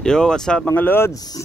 Yo, what's up mga lods?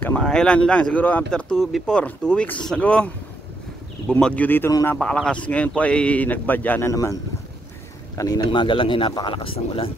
Kamakailan lang, siguro after 2 weeks ago, bumagyo dito ng napakalakas. Ngayon po ay nagbadya na naman. Kaninang maga lang ay napakalakas ng ulan.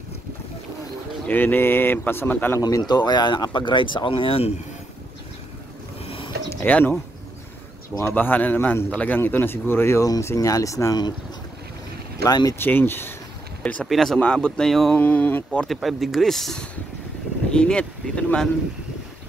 Yun eh, pansamantalang huminto, kaya nakapag-rides ako ngayon. Ayan oh, bumabaha na naman. Talagang ito na siguro yung sinyalis ng climate change. Sa Pinas umaabot na yung 45 degrees. Init. Dito naman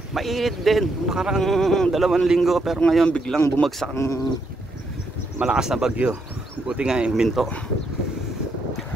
mainit din. Nakarang 2 linggo, pero ngayon biglang bumagsak ang malakas na bagyo. Buti nga huminto.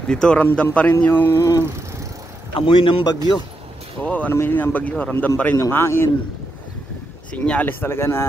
Dito ramdam pa rin yung amoy ng bagyo. Oo, amoy ng bagyo. Ramdam pa rin yung hangin. Sinyalis talaga na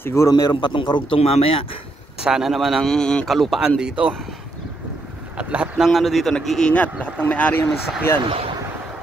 siguro mayroon pa tong karugtong mamaya. Sana naman ang kalupaan dito. At lahat ng ano dito nag-iingat. Lahat ng may-ari ng sasakyan.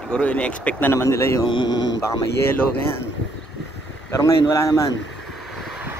Siguro ini-expect na naman nila yung baka may yelo, ganyan. Pero ngayon wala naman.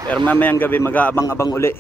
Pero mamayang gabi mag-aabang-abang uli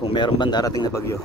kung meron bang darating na bagyo.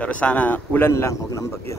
Pero sana ulan lang, huwag ng bagyo.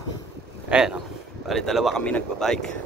Ayan o, bali 2 kami nagbabike.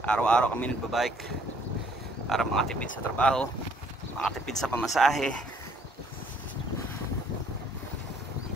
Araw-araw kami nagbabike para makatipid sa trabaho, makatipid sa pamasahe.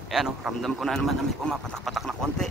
Ayan o, ramdam ko na naman na may pumapatak-patak na konti.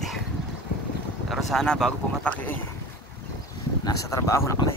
Pero sana bago pumatak nasa trabaho na kami.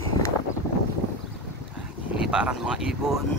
Iliparan mga ibon.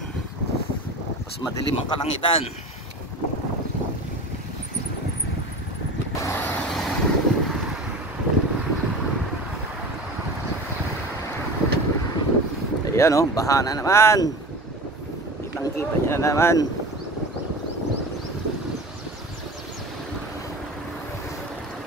Tapos madilim ang kalangitan. Ayan o, baha na naman. Kitang-kita niya na naman.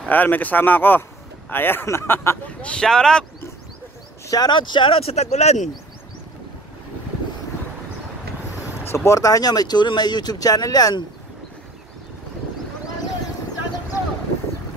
Ayan, may kasama ako. Ayan. Shout out! Shout out sa Tagulan. Suportahan nyo, may YouTube channel yan.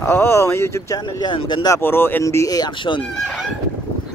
Oo, may YouTube channel yan. Maganda, puro NBA action.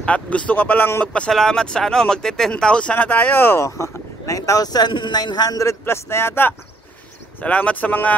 At gusto ka palang magpasalamat sa ano, magte 10,000 na tayo. 9,900 plus na yata. Salamat sa mga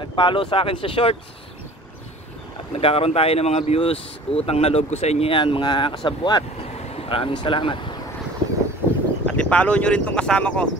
nag-follow sa akin sa shorts. Nagkakaroon tayo ng mga views. Utang na loob ko sa inyo yan, mga kasabwat. Maraming salamat. At i-follow nyo rin tong kasama ko.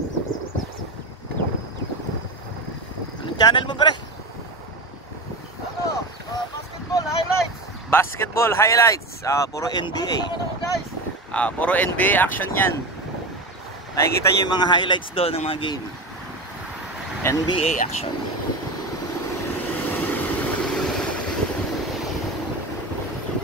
Anong channel mo pre? Basketball highlights. Basketball highlights. Puro NBA. Puro NBA action yan. Nakikita nyo yung mga highlights doon ng mga game. NBA action.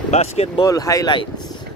Basketball highlights.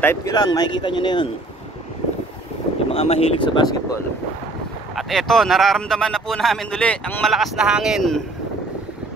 Type ko lang, makikita nyo na yun. Yung mga mahilig sa basketball. At eto, nararamdaman na po namin uli ang malakas na hangin.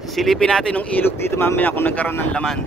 Silipin natin yung ilog dito mamaya kung nagkaroon ng laman.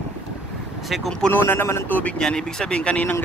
Kasi kung puno na naman ng tubig niyan, ibig sabihin kaninang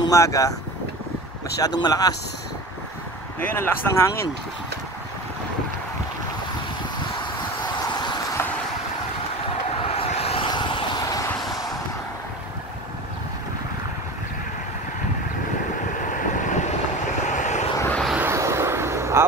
umaga, masyadong malakas. Ngayon ang lakas ng hangin.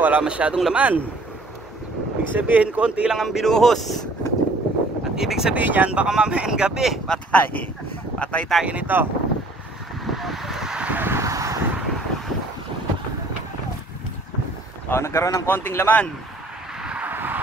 Wala masyadong laman. Ibig sabihin konti lang ang binuhos. At ibig sabihin yan, baka mamayang gabi patay tayo nito. Nagkaroon ng konting laman.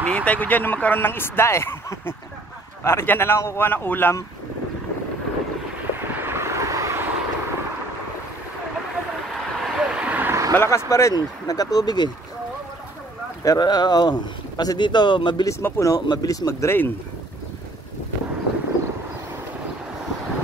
Hinihintay ko dyan na magkaroon ng isda para dyan na lang ako kukuha ng ulam. Malakas pa rin, nagkatubig Pero kasi dito mabilis mapuno, mabilis mag-drain.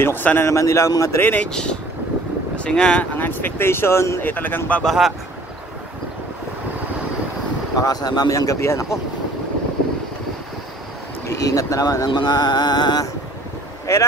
Binuksan na naman nila ang mga drainage. Kasi nga ang expectation talagang babaha. Baka sa mamayang gabihan ako. Iingat na naman ang mga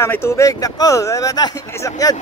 may tubig. Nako, may sakyan.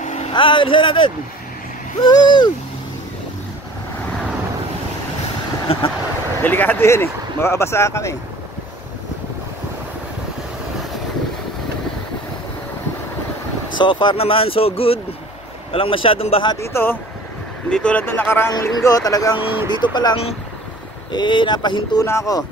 Bilisan natin. Woo! Delikado yun makabasa kami. So far naman so good. Walang masyadong baha dito. Hindi tulad ng nakaraang linggo. Talagang dito pa lang napahinto na ako.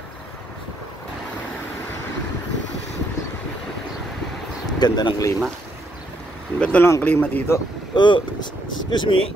ganda ng klima. Kung ganito lang ang klima dito, excuse me,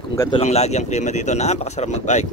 kung ganito lang lagi ang klima dito, napakasarap magbike.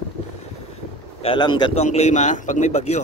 Kaya lang ganito ang klima pag may bagyo.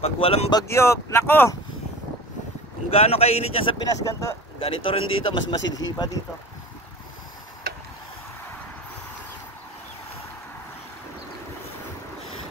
Pag walang bagyo, nako, kung gaano kainit yan sa Pinas, ganito rin dito, mas masidhi pa dito.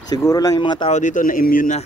Siguro lang yung mga tao dito na immune na.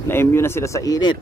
Na-immune na sila sa init.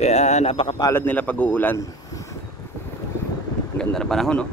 Kaya napakapalad nila pag uulan. Ganda na panahon, no?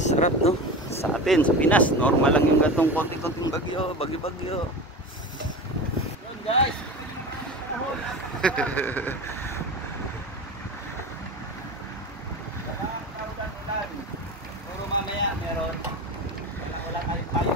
Sarap, no? Sa atin, sa Pinas, normal lang yung gantong konting-konting bagyo. Bagyo-bagyo. Yun, guys. Puro mamaya meron. Wala tayong payo.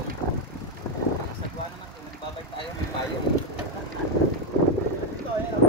Sagwa naman kung magbabay tayo may payo. Ito, ayan.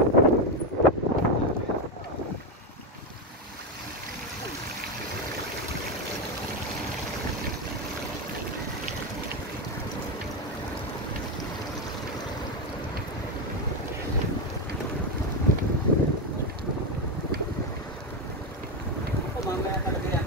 Mamaya talaga yan.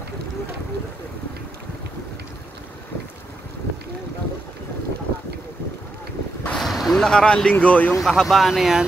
Yung nakaraang linggo, yung kahabaan na yan,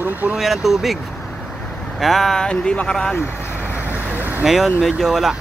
punong-puno yan ng tubig. Kaya hindi makaraan. Ngayon medyo wala.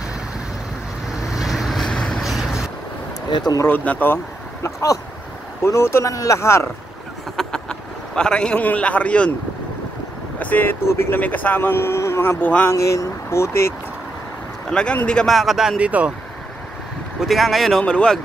Itong road na to, nako, puno to ng lahar. Parang yung lahar yun. Kasi tubig na may kasamang mga buhangin, putik. Talagang hindi ka makakadaan dito. Buti nga ngayon, oh, maluwag.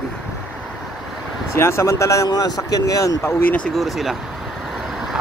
Sinasamantala ng mga sakyan ngayon, pauwi na siguro sila.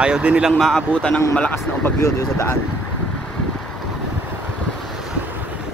Ayaw din nilang maabutan ng malakas na bagyo doon sa daan.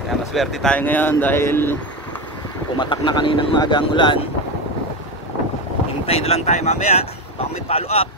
Kaya maswerte tayo ngayon dahil pumatak na kaninang maaga ang ulan. Hintay na lang tayo mamaya, baka may follow up.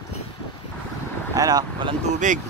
Ano, walang tubig.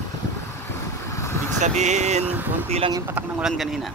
Ibig sabihin, konti lang yung patak ng ulan kanina.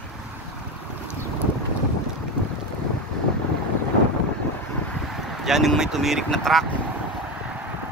Yan yung may tumirik na truck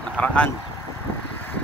nakaraan.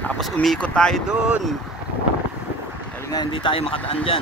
Tapos umikot tayo doon. Dahil nga hindi tayo makadaan dyan.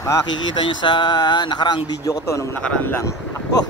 Makikita nyo sa nakaraang video ko to, nung nakaraan lang. Ako,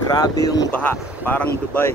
grabe yung baha, parang Dubai.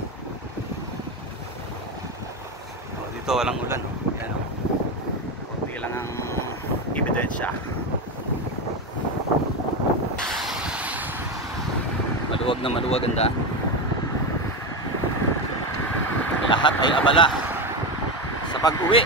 Dito walang ulan. Yan, konti lang ang ebidensya. Maluwag na maluwag ang daan. Lahat ay abala sa pag-uwi.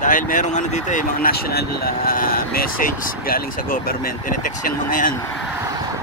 Dahil merong ano dito mga national message galing sa government. Tinetext yung mga yan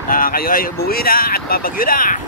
na kayo ay ubuwi na at babagyo na.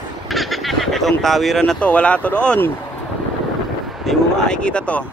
Itong tawiran na to, wala to doon. Hindi mo makikita to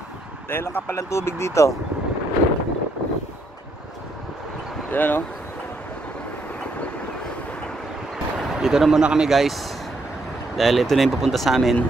dahil ang kapal ng tubig dito. Yan, oh. Dito na muna kami, guys, dahil ito na yung papunta sa amin.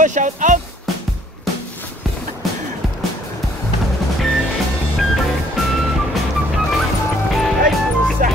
Oh, shout out! Ay, pusa!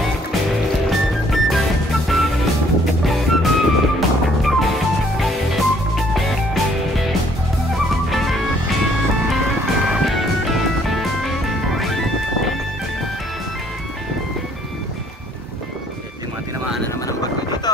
Yung mga tinamaan na naman ang bagyo dito.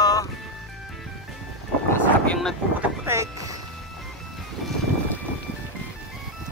Yung nagpuputik-putik.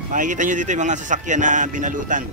Makikita nyo dito yung mga sasakyan na binalutan.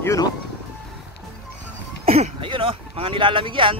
Yun, oh. Ayun, oh, mga nilalamig yan.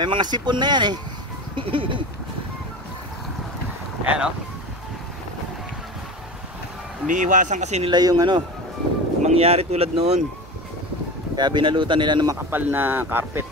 May mga sipon na yan eh. Ayan o. Iniiwasan kasi nila yung ano, mangyari tulad noon. Kaya binalutan nila ng makapal na carpet.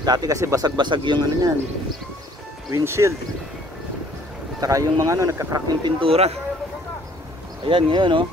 Dati kasi basag-basag yung ano yan, windshield. Saka yung mga ano, nagka-crack yung pintura. Ayan ngayon oh.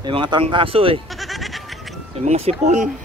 May mga trangkaso eh. May mga sipon.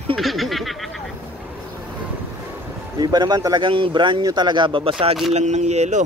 Iba naman talagang brand new talaga, babasagin lang ng yelo.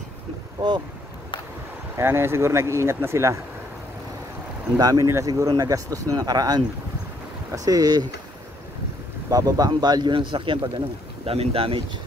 Oh. Kaya ngayon siguro nag-iingat na sila. Ang dami nila siguro nagastos na nakaraan. Kasi bababa ang value ng sasakyan pag ano, daming damage.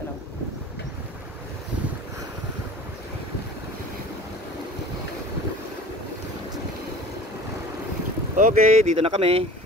Ayan, oh. Okay, dito na kami.